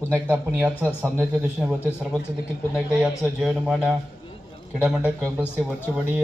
पुन्हा एकदा आपण याच सामन्याच्या दिशेने होते सर्वांचं देखील पुन्हा एकदा याच जयनुमान क्रीडा मंडळ कळंबचे वरचेवाडी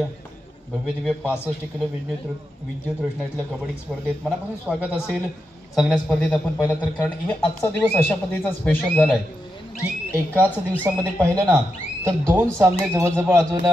भव्य दिव्य 65 किलो विद्युत रोषणाईतल्या कबड्डी स्पर्धेत मनापासून स्वागत असेल। चांगल्या स्पर्धेत आपण पाहिलं तर कारण हे आजचा दिवस अशा पद्धतीचा स्पेशल झालाय की एकाच दिवसामध्ये पाहिलं ना तर 2 सामने जवळजवळ अजून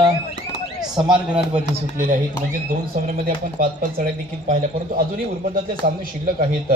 समान गुणांवरती सुटलेले आहेत। म्हणजे 2 सामन्यांमध्ये आपण 5-5 चढाई देखील पाहिल्या, परंतु अजूनही उर्वरितले सामने शिल्लक आहेत।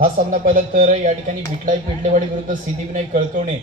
हा सामना पाहिला तर या ठिकाणी विटलाई पेडलेवाडी विरुद्ध सिद्धिविनायक कळकवणे,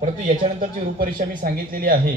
परंतु याच्यानंतरची रूपरेषा मी सांगितलेली आहे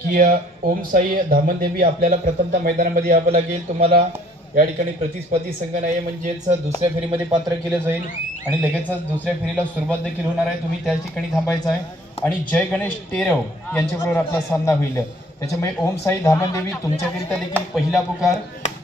की ओम साई धामणदेवी आपल्याला प्रथमतः मैदानामध्ये यावं लागेल। तुम्हाला या ठिकाणी प्रतिस्पर्धी संघ नाही म्हणजेच दुसऱ्या फेरीमध्ये पात्र केलं जाईल आणि लगेचच दुसऱ्या फेरीला सुरुवात देखील होणार आहे। तुम्ही त्याच ठिकाणी थांबायचं आहे आणि जय गणेश टेरव यांच्याबरोबर आपला सामना होईल। त्याच्यामुळे ओम साई धामणदेवी तुमच्याकरिता देखील पहिला पुकार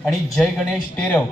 आणि जय गणेश टेरव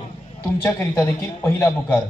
तुमच्याकरिता देखील पहिला पुकार।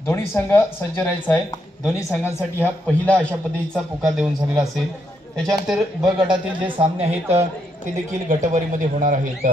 दोन्ही संघ सज्ज राहायचा आहे। दोन्ही संघांसाठी हा पहिला अशा पद्धतीचा पुकार देऊन झालेला असेल। त्याच्यानंतर ब गटातील जे सामने आहेत ते देखील गटवारीमध्ये होणार आहेत।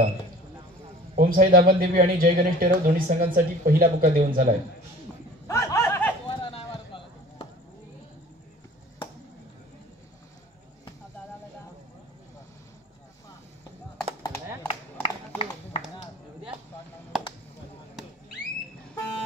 ओम साई धामणदेवी आणि जय गणेश टेरव दोन्ही संघांसाठी पहिला पुकार देऊन झालाय।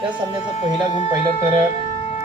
या सामन्याचा पहिला गुण पाहिलं तर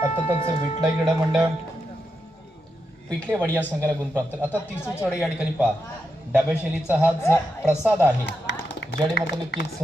अर्थातच विटलाई क्रीडा मंडळ पिठलेवाडी या संघाला गुण प्राप्त। आता तिसरी चढाई या ठिकाणी पहा, डाव्या शैलीचा हा प्रसाद आहे ज्याने मात्र नक्कीच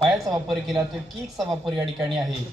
पायाचा वापर केला तो किकचा वापर या ठिकाणी आहे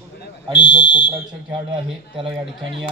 आणि जो कोपराक्षक खेळाडू आहे त्याला या ठिकाणी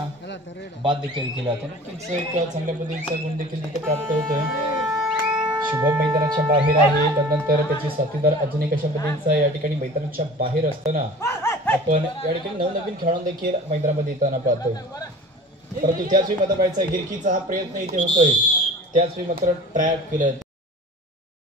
बाद देखील केला। तर नक्कीच एक चांगल्या पद्धतीचा गुण देखील तिथे प्राप्त होतोय। शुभम मैदानाच्या बाहेर आहे, त्यानंतर त्याचे साथीदार अजून एक अशा पद्धतीचा या ठिकाणी मैदानाच्या बाहेर असताना आपण या ठिकाणी नवनवीन खेळाडू देखील मैदानामध्ये येताना पाहतोय। परंतु त्याच वेळी मात्र पाहायचा गिरकीचा हा प्रयत्न इथे होतोय, त्याच वेळी मात्र ट्रॅप केलं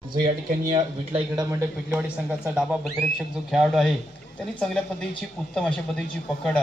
जो या ठिकाणी विटलाई क्रीडा मंडळ पिठलेवाडी संघाचा डावा बद्धरक्षक जो खेळाडू आहे त्यांनी चांगल्या पद्धतीची उत्तम अशा पद्धतीची पकड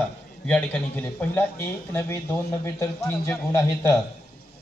या ठिकाणी केली। पहिला 1 नव्हे 2 नव्हे तर 3 जे गुण आहेत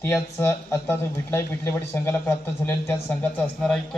त्याच आता जो विटलाई पिठलेवाडी संघाला प्राप्त झालेला त्याच संघाचा असणारा एक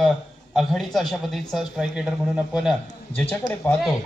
आघाडीचा अशा पद्धतीचा स्ट्राईक रेडर म्हणून आपण ज्याच्याकडे पाहतो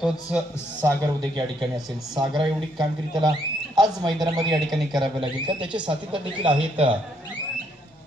तोच सागर उदेक या ठिकाणी असेल। सागरा एवढी कामगिरी त्याला आज मैदानामध्ये या ठिकाणी करावी लागेल, कारण त्याचे साथीदार देखील आहेत।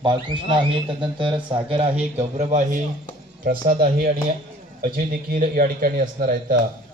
बाळकृष्ण आहे, त्यानंतर सागर आहे, गौरव आहे, प्रसाद आहे आणि अजय देखील या ठिकाणी असणार आहेत।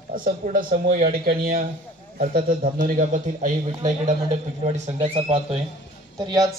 हा संपूर्ण समूह या ठिकाणी अर्थातच धामणोरी गावातील आई विटलाई क्रीडा मंडळ पिठलेवाडी संघाचा पाहतोय। तर याच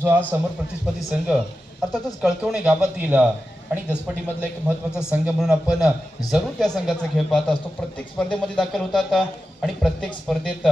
जो हा समोर प्रतिस्पर्धी संघ अर्थातच कळकवणे गावातील आणि दसपटीमधला एक महत्त्वाचा संघ म्हणून आपण जरूर त्या संघाचा खेळ पाहत असतो। प्रत्येक स्पर्धेमध्ये दाखल होतात आणि प्रत्येक स्पर्धेत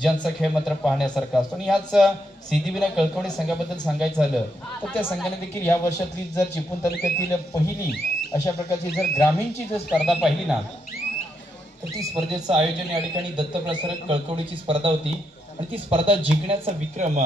ज्यांचा खेळ मात्र पाहण्यासारखा असतो। आणि याच सिद्धिविनायक कळकवणे संघाबद्दल सांगायचं झालं तर त्या संघाने देखील या वर्षातली जर चिपळूण तालुक्यातील पहिली अशा प्रकारची जर ग्रामीणची जर स्पर्धा पाहिली ना तर ती स्पर्धेचं आयोजन या ठिकाणी दत्तप्रसारक कळकवणीची स्पर्धा होती आणि ती स्पर्धा जिंकण्याचा विक्रम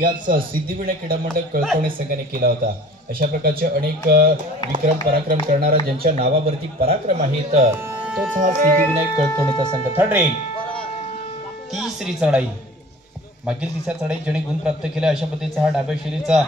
याच सिद्धिविनायक क्रीडा मंडळ कळकवणे संघाने केला होता। अशा प्रकारचे अनेक विक्रम पराक्रम करणारा ज्यांच्या नावावरती पराक्रम आहेत तोच हा सिद्धिविनायक कळकवणेचा संघ। थर्ड रेड तिसरी चढाई, मागील तिसऱ्या चढाई ज्याने गुण प्राप्त केला अशा पद्धतीचा हा डाव्या शैलीचा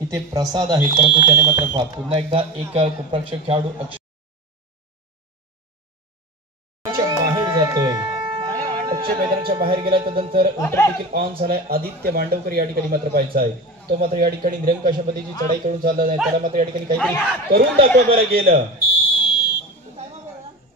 इथे प्रसाद आहे, परंतु त्याने मात्र पुन्हा एकदा एक कुप्रक्षक खेळाडू बाहेर जातोय। अक्षय मैदानाच्या बाहेर गेला त्यानंतर उतर देखील ऑन झालाय। आदित्य मांडवकर या ठिकाणी मात्र पाहायचा आहे, तो मात्र या ठिकाणी निरंक अशा पद्धतीची चढाई करून चालला नाही, त्याला मात्र या ठिकाणी काहीतरी करून दाखवायला गेलं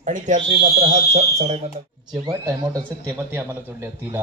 आणि त्याच वेळी मात्र हा चढाई मात्र जेव्हा टाइमआउट असेल तेव्हा ते आम्हाला जोडले असतील।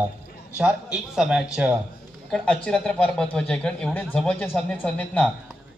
4-1 मॅच, कारण आजची रात्र फार महत्वाची आहे, कारण एवढे जवळचे सामने चाललेत ना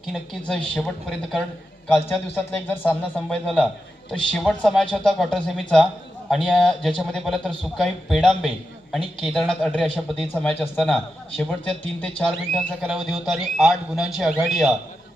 की नक्कीच शेवटपर्यंत, कारण कालच्या दिवसातला एक जर सामना संपायचा झाला तर शेवटचा मॅच होता क्वार्टर सेमीचा आणि ज्याच्यामध्ये पाहिलं तर सुकाई पेडांबे आणि केदारनाथ अड्रे अशा पद्धतीचा मॅच असताना शेवटच्या 3 ते 4 मिनिटांचा कालावधी होता आणि 8 गुणांची आघाडी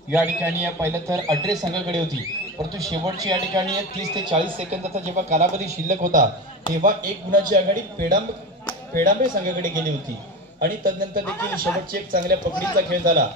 या ठिकाणी पाहिलं तर अड्रे संघाकडे होती, परंतु शेवटची या ठिकाणी 30 ते 40 सेकंदाचा जेव्हा कालावधी शिल्लक होता तेव्हा 1 गुणाची आघाडी पेडांबे संघाकडे गेली होती आणि तदनंतर देखील शेवटची एक चांगल्या पकडीचा खेळ झाला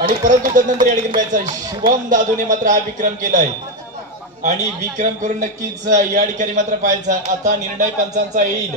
आणि परंतु तदनंतर या ठिकाणी शुभम दादूने मात्र हा विक्रम केलाय आणि विक्रम करून नक्कीच या ठिकाणी मात्र पाहायचा आता निर्णय पंचांचा येईल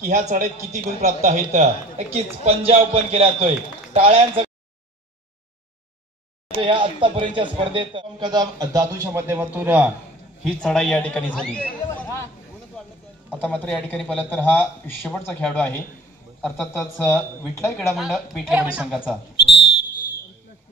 की ह्या चढाईत किती गुण प्राप्त आहेत। नक्कीच पंजा ओपन केला जातोय, टाळ्यांचा या आतापर्यंतच्या स्पर्धेत कदम दादूच्या माध्यमातून ही चढाई या ठिकाणी झाली। आता मात्र या ठिकाणी पाहिलं तर हा शेवटचा खेळाडू आहे अर्थातच विठ्ठल क्रीडा मंडळ पिठलेवाडी संघाचा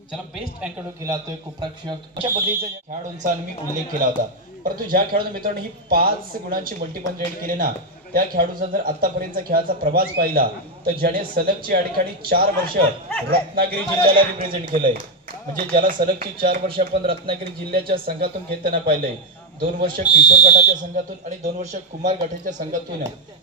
ज्याला बेस्ट अँकर केला तो एक उपराक्षक अशा पद्धतीच्या खेळाडूंचा मी उल्लेख केला होता. परंतु ज्या खेळाडू मित्रांनो ही 5 गुणांची मल्टीपल रेड केले ना, त्या खेळाडूचा जर आतापर्यंतचा खेळाचा प्रवास पाहिला तर ज्याने सलगची या ठिकाणी 4 वर्ष रत्नागिरी जिल्ह्याला रिप्रेझेंट केलंय. म्हणजे ज्याला सलगची 4 वर्ष आपण रत्नागिरी जिल्ह्याच्या संघातून खेळताना पाहिलंय. 2 वर्ष किशोर गटाच्या संघातून आणि 2 वर्ष कुमार गटाच्या संघातून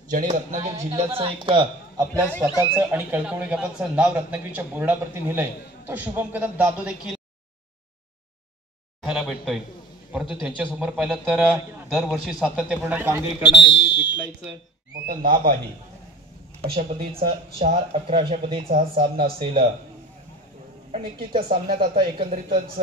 ज्याने रत्नागिरी जिल्ह्याचं एक आपल्या स्वतःचं आणि कळकवणे गावाचं नाव रत्नागिरीच्या बोर्डावरती नेलंय. तो शुभम कदम दादू देखील खायला भेटतोय. परंतु त्यांच्या समोर पाहिलं तर दरवर्षी सातत्यपूर्ण कामगिरी करणारे हे विठलाईचं मोठं नाव आहे. अशा पद्धतीचा 4-11 अशा पद्धतीचा हा सामना असेल आणि नक्की त्या सामन्यात आता एकंदरीतच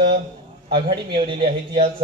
आघाडी मिळवलेली आहे ती आज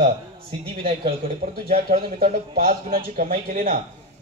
सिद्धिविनायक कळकवडे. परंतु ज्या खेळाडूने मित्रांनो 5 गुणांची कमाई केली ना,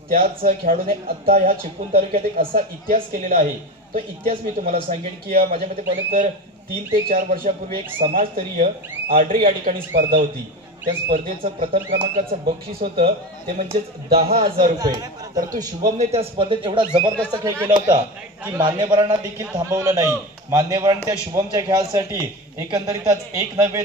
त्याच खेळाडूने आता ह्या चिपळूण तालुक्यात एक असा इतिहास केलेला आहे. तो इतिहास मी तुम्हाला सांगेन की माझ्या मते पाहिलं तर 3 ते 4 वर्षापूर्वी एक समाजस्तरीय आर्डरी या ठिकाणी स्पर्धा होती. त्या स्पर्धेचं प्रथम क्रमांकाचं बक्षीस होतं ते म्हणजेच 10,000 रुपये. परंतु शुभमने त्या स्पर्धेत एवढा जबरदस्त खेळ केला होता की मान्यवरांना देखील थांबवलं नाही. मान्यवरांनी त्या शुभमच्या खेळासाठी एकंदरीतच 1 नव्हे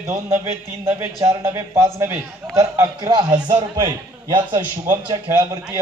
2 नव्हे 3 नव्हे 4 नव्हे 5 नव्हे तर 11,000 रुपये याच शुभमच्या खेळावरती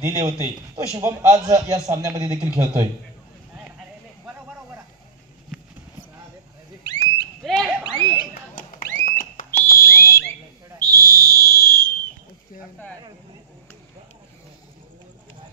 दिले होते. तो शुभम आज या सामन्यामध्ये देखील खेळतोय.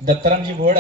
दत्तारामजी भोड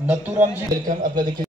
नथुरामजी वेलकम आपल्या देखील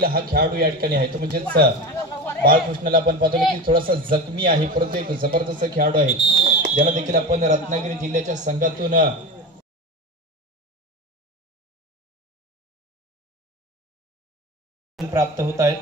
हा खेळाडू या ठिकाणी आहे. तो म्हणजेच बाळकृष्णाला आपण पाहतो की थोडासा जखमी आहे परंतु एक जबरदस्त खेळाडू आहे ज्याला देखील आपण रत्नागिरी जिल्ह्याच्या संघातून प्राप्त होत आहेत.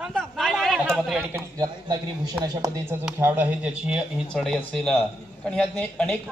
आता मात्र या ठिकाणी रत्नागिरी भूषण अशा पद्धतीचा जो खेळाडू आहे ज्याची ही चढाई असेल कारण ह्याने अनेक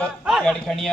या ठिकाणी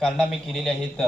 कारनामे केलेले आहेत.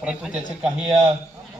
परंतु त्याचे काही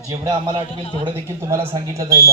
जेवढं आम्हाला आठवेल तेवढं देखील तुम्हाला सांगितलं जाईल.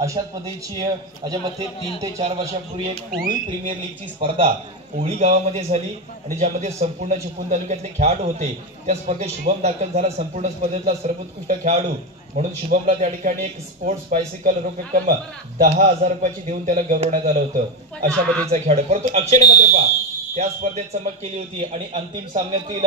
अशाच पद्धतीची माझ्या मते 3 ते 4 वर्षापूर्वी एक ओळी प्रीमियर लीगची स्पर्धा ओळी गावामध्ये झाली आणि ज्यामध्ये संपूर्ण चिपळूण तालुक्यातले खेळाडू होते. त्या स्पर्धेत शुभम दाखल झाला. संपूर्ण स्पर्धेतला सर्वोत्कृष्ट खेळाडू म्हणून शुभमला त्या ठिकाणी एक स्पोर्ट्स बायसिकल रोख रक्कम 10,000 रुपयाची देऊन त्याला गौरवण्यात आलं होतं. अशा पद्धतीचा खेळाडू परंतु अक्षयने मात्र पहा त्या स्पर्धेत चमक केली होती आणि अंतिम सामन्यातील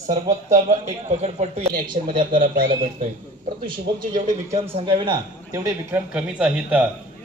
सर्वोत्तम एक पकडपट्टू या ऍक्शन मध्ये आपल्याला पाहायला भेटतोय. परंतु शुभमचे जेवढे विक्रम सांगावे ना तेवढे विक्रम कमीच आहेत.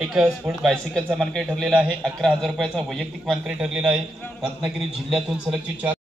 एक स्पोर्ट्स बायसिकलचा मानकरी ठरलेला आहे. 11,000 रुपयाचा वैयक्तिक मानकरी ठरलेला आहे. रत्नागिरी जिल्ह्यातून सलगची 4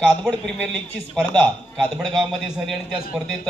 कादवड प्रीमियर लीगची स्पर्धा कादवड गावामध्ये झाली आणि त्या स्पर्धेत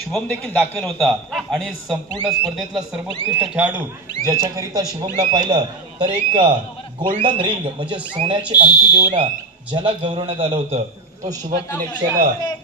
शुभम देखील दाखल होता आणि संपूर्ण स्पर्धेतला सर्वोत्कृष्ट खेळाडू ज्याच्याकरिता शुभमला पाहिलं तर एक गोल्डन रिंग म्हणजे सोन्याची अंगठी देऊन ज्याला गौरवण्यात आलं होतं तो शुभम कनेक्शन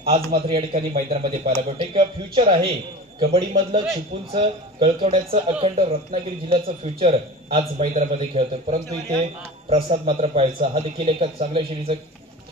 आज मात्र या ठिकाणी मैदानामध्ये पाहायला भेटतो. एक फ्युचर आहे कबड्डी मधलं चिपळूणचं कळकवड्याचं अखंड रत्नागिरी जिल्ह्याचं फ्युचर आज मैदानामध्ये खेळतोय. परंतु इथे प्रसाद मात्र पाहायचा हा देखील एका चांगल्या शैलीचा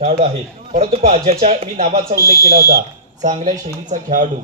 खेळाडू आहे. परंतु पहा ज्याच्या मी नावाचा उल्लेख केला होता चांगल्या शैलीचा खेळाडू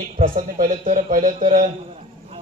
एक प्रसादने पाहिलं तर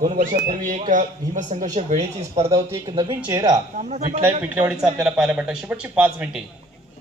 2 वर्षापूर्वी एक भीमसंघर्ष वेळेची स्पर्धा होती. एक नवीन चेहरा विठ्ठल पिठलेवाडीचा आपल्याला पाहायला भेटला. शेवटची 5 मिनिटे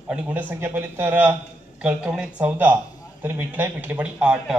आणि गुणसंख्या पाहिली तर कळकवणे 14 तर विठ्ठल पिठलेवाडी 8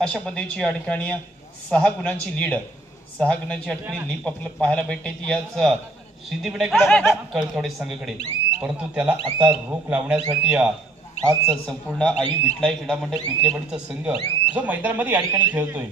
अशा पद्धतीची या ठिकाणी 6 गुणांची लीड 6 गुणांची या ठिकाणी लीप आपल्याला पाहायला भेटते ती याच सिद्धिविनायक कळकवडे संघाकडे. परंतु त्याला आता रोख लावण्यासाठी हाच संपूर्ण आई विठ्ठल क्रीडा मंडळ पिठलेवाडीचा संघ जो मैदानामध्ये या ठिकाणी खेळतोय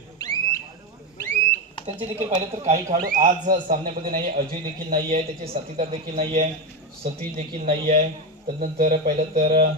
त्यांचे देखील पाहिलं तर काही खेळाडू आज सामन्यामध्ये नाही. अजय देखील नाही आहे. त्याचे साथीदार देखील नाही आहे. सतीश देखील नाही आहे. त्यानंतर पाहिलं तर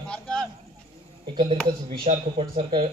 एकंदरीतच विशाल खोपट सारखं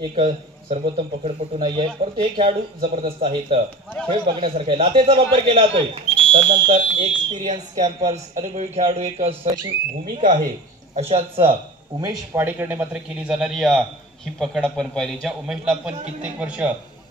एक सर्वोत्तम पकडपटू नाही आहे. परंतु हे खेळाडू जबरदस्त आहेत. खेळ बघण्यासारखा आहे. लातेचा वापर केला जातोय. त्यानंतर एक्सपिरियन्स कॅम्पर्स अनुभवी खेळाडू एक अशी भूमिका आहे. अशाच उमेश पाडेकरने मात्र केली जाणारी ही पकड आपण पाहिली ज्या उमेशला आपण कित्येक वर्ष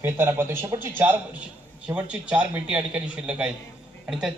खेळताना पाहतो. शेवटची 4 मिनिटे या ठिकाणी शिल्लक आहेत आणि त्या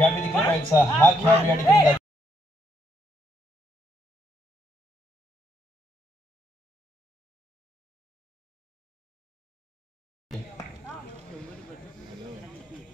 यावेळी देखील पाहायचा हा खेळ या ठिकाणी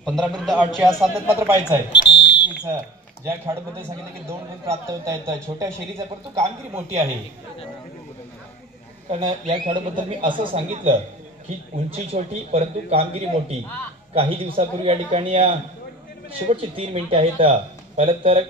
15 विरुद्ध 8 या सामन्यात मात्र पाहायचं आहे ज्या खेळाडूबद्दल सांगितलं की 2 गुण प्राप्त होत आहेत छोट्या शैलीचा परंतु कामगिरी मोठी आहे कारण या खेळाडूबद्दल मी असं सांगितलं की उंची छोटी परंतु कामगिरी मोठी काही दिवसापूर्वी या ठिकाणी शेवटची 3 मिनिटे आहेत पहिलं तर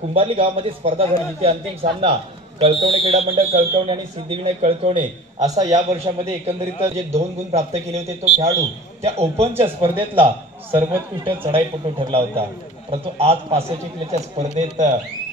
कुंभारली गावामध्ये स्पर्धा झाली ती अंतिम सामना कळकवणे क्रीडा मंडळ कळकवणे आणि सिद्धिविनायक कळकवणे असा या वर्षामध्ये एकंदरीत जे 2 गुण प्राप्त केले होते तो खेळाडू त्या ओपनच्या स्पर्धेतला सर्वोत्कृष्ट चढाईपटू ठरला होता परंतु आज 500 किलोच्या स्पर्धेत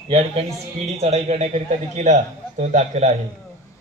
या ठिकाणी स्पीडी चढाई करण्याकरिता देखील तो दाखल आहे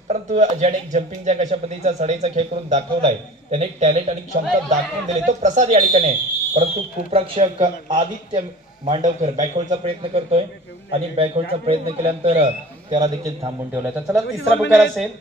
परंतु ज्याने जम्पिंग जॅक अशा पद्धतीचा चढाईचा खेळ करून दाखवलाय त्याने टॅलेंट आणि क्षमता दाखवून दिले तो प्रसाद या ठिकाणी परंतु कुप्रक्षक आदित्य मांडवकर बॅकहोल्डचा प्रयत्न करतोय आणि बॅकहोल्डचा प्रयत्न केल्यानंतर त्याला देखील थांबून ठेवलाय तर चला तिसरा पुकार असेल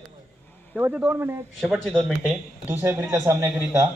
शेवटची 2 मिनिटे दुसऱ्या फेरीच्या सामन्याकरिता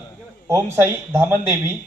ओम साई धामन देवी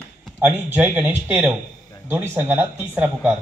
आणि जय गणेश टेरव दोन्ही संघांना तिसरा पुकार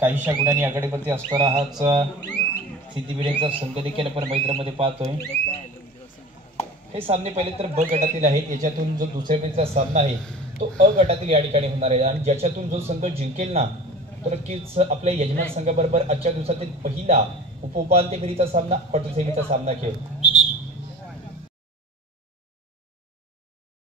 काहीशा गुणांनी आघाडीवरती असणारा हाच सिद्धिविनायकचा संघ देखील आपण मैदानामध्ये पाहतोय हे सामने पहिले तर ब गटातील आहेत याच्यातून जो दुसऱ्या फेरीचा सामना आहे तो अ गटातील या ठिकाणी होणार आहे आणि ज्याच्यातून जो संघ जिंकेल ना तर नक्कीच आपल्या यजमान संघाबरोबर आजच्या दिवसातील पहिला उपांत्य फेरीचा सामना पटसेमीचा सामना खेळ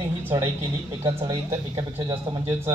ही चढाई केली एका चढाईत एकापेक्षा जास्त म्हणजेच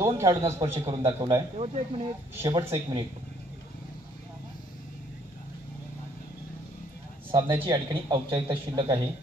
2 खेळाडूंना स्पर्श करून दाखवलाय शेवटचं 1 मिनिट सामन्याची या ठिकाणी औपचारिकता शिल्लक आहे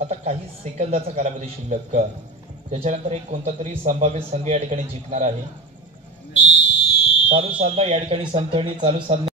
आता काही सेकंदाचा कालावधी शिल्लक त्याच्यानंतर एक कोणता तरी संभाव्य संघ या ठिकाणी जिंकणार आहे चालू सामना या ठिकाणी संथणी चालू सामना